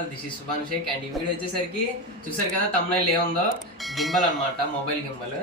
Channel. This is Subhan Shaikh and ఈ video వచ్చేసరికి చూసారు కదా తమ్నైల్ ఏముందో, గింబల్ అనమాట, మొబైల్ గింబల్.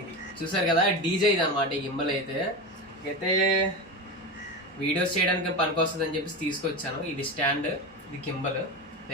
ఇది చూసారు కదా డీజే ఇది అనమాట. ఈ గింబల్ అయితే వీడియోస్ చేయడానికి పనికొస్తుంది అని చెప్పేసి తీసుకొచ్చాను. ఇది స్టాండ్, ఇది గింబల్.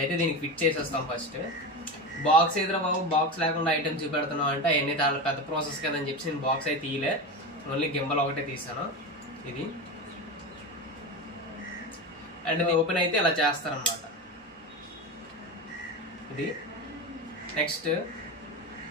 అయితే దీనికి ఫిట్ చేసేస్తాం. ఫస్ట్ బాక్స్ ఎదురా బాబు, బాక్స్ లేకుండా ఐటమ్ చూపెడుతున్నాం అంటే అవన్నీ చాలా పెద్ద ప్రాసెస్ కదని చెప్పి నేను బాక్స్ అయితే తీయలే, ఓన్లీ గింబల్ ఒకటే తీసాను. ఇది అండ్ ఇది ఓపెన్ అయితే ఇలా చేస్తారనమాట. ఇది నెక్స్ట్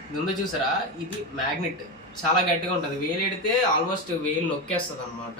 ఇది ఉందో చూసారా, ఇది మ్యాగ్నెట్, చాలా గట్టిగా ఉంటుంది. వేలు ఎడితే ఆల్మోస్ట్ వేలు నొక్కేస్తుంది అనమాట.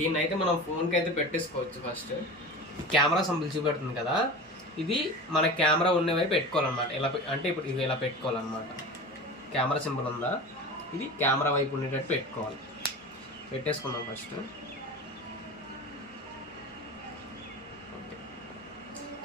దీన్ని అయితే మనం ఫోన్కి అయితే పెట్టేసుకోవచ్చు. ఫస్ట్ కెమెరా సింబల్ చూపెడుతుంది కదా, ఇది మన కెమెరా ఉన్న వైపు పెట్టుకోవాలన్నమాట. ఇలా అంటే ఇప్పుడు ఇది ఇలా పెట్టుకోవాలన్నమాట. కెమెరా సింబల్ ఉందా, ఇది కెమెరా వైపు ఉండేటట్టు పెట్టుకోవాలి. పెట్టేసుకుందాం ఫస్ట్.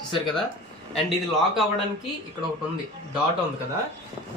చూసారు కదా. అండ్ ఇది లాక్ అవ్వడానికి ఇక్కడ ఒకటి ఉంది, డాట్ ఉంది కదా,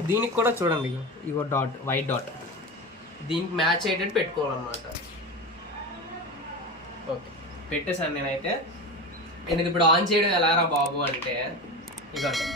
దీనికి కూడా చూడండి ఇగో డాట్, వైట్ డాట్, దీనికి మ్యాచ్ అయ్యేటట్టు పెట్టుకోవాలన్నమాట. ఓకే పెట్టేసాను నేనైతే. నేను ఇప్పుడు ఆన్ చేయడం ఎలారా బాబు అంటే, ఇదిగోండి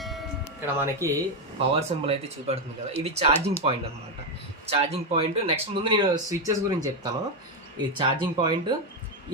ఇక్కడ మనకి పవర్ సింబల్ అయితే చూపెడుతుంది కదా, ఇది ఛార్జింగ్ పాయింట్ అనమాట. ఛార్జింగ్ పాయింట్ నెక్స్ట్ ముందు నేను స్విచ్చెస్ గురించి చెప్తాను. ఇది ఛార్జింగ్ పాయింట్.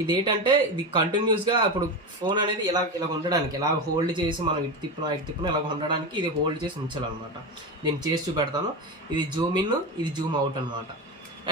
ఇది ఏంటంటే ఇది కంటిన్యూస్గా ఇప్పుడు ఫోన్ అనేది ఇలా ఉండడానికి, ఇలా హోల్డ్ చేసి మనం ఇటు తిప్పినా ఇలా ఉండడానికి ఇది హోల్డ్ చేసి ఉంచాలన్నమాట. నేను చేసి చూపెడతాను. ఇది జూమ్ ఇన్, ఇది జూమ్ అవుట్ అనమాట.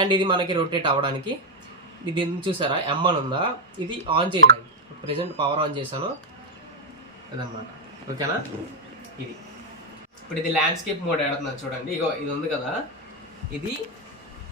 అండ్ ఇది మనకి రొటేట్ అవ్వడానికి. ఇది చూసారా M1 ఉందా, ఇది ఆన్ చేయడానికి. ప్రెజెంట్ పవర్ ఆన్ చేశాను అదనమాట. ఓకేనా. ఇది ఇప్పుడు ఇది ల్యాండ్స్కేప్ మోడ్ ఆడుతున్నాను చూడండి. ఇగో ఇది ఉంది కదా, ఇది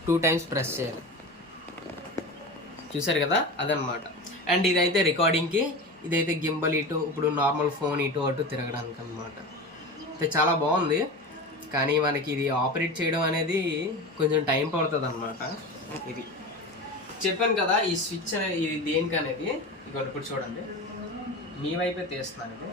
2 times ప్రెస్ చేయాలి. చూసారు కదా అదనమాట. అండ్ ఇదైతే రికార్డింగ్కి, ఇదైతే గింబల్ ఇటు, ఇప్పుడు నార్మల్ ఫోన్ ఇటు అటు తిరగడానికి అనమాట. అయితే చాలా బాగుంది, కానీ మనకి ఇది ఆపరేట్ చేయడం అనేది కొంచెం టైం పడుతుంది అనమాట. ఇది చెప్పాను కదా, ఈ స్విచ్ అనేది ఇది దేనికి అనేది. ఇక ఇప్పుడు చూడండి, మీ వైపే తీస్తున్నాను. ఇది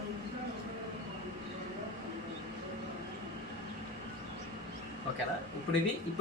ఓకేనా. ఇప్పుడు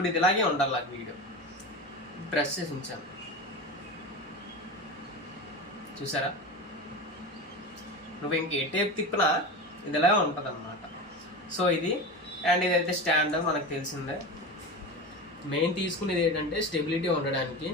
ఇది ఇలాగే ఉండాలి. నాకు వీడియో ప్రెస్ చేసి ఉంచాను, చూసారా. నువ్వు ఇంక ఏ టైప్ తిప్పినా ఇది ఇలాగే ఉంటుంది అనమాట. సో ఇది అండ్ ఇదైతే స్టాండ్ మనకు తెలిసిందే. మెయిన్ తీసుకునేది ఏంటంటే స్టెబిలిటీ ఉండడానికి.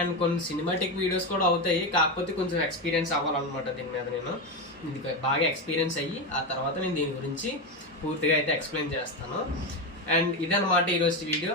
అండ్ కొన్ని సినిమాటిక్ వీడియోస్ కూడా అవుతాయి, కాకపోతే కొంచెం ఎక్స్పీరియన్స్ అవ్వాలన్నమాట దీని మీద. నేను ఇది బాగా ఎక్స్పీరియన్స్ అయ్యి ఆ తర్వాత నేను దీని గురించి పూర్తిగా అయితే ఎక్స్ప్లెయిన్ చేస్తాను. అండ్ ఇదన్నమాట ఈరోజు వీడియో.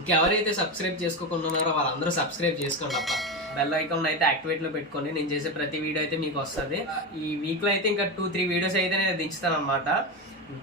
ఇంకెవరైతే సబ్స్క్రైబ్ చేసుకోకుండా ఉన్నారో వాళ్ళందరూ సబ్స్క్రైబ్ చేసుకోండి అప్ప. బెల్ ఐకాన్ అయితే యాక్టివేట్లో పెట్టుకొని నేను చేసే ప్రతి వీడియో అయితే మీకు వస్తుంది. ఈ వీక్లో అయితే ఇంకా 2-3 వీడియోస్ అయితే నేను దించుతాను అనమాట.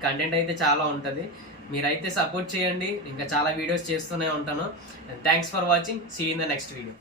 కంటెంట్ అయితే చాలా ఉంటుంది. మీరైతే సపోర్ట్ చేయండి, ఇంకా చాలా వీడియోస్ చేస్తూనే ఉంటాను. Thanks for watching. See in the next video.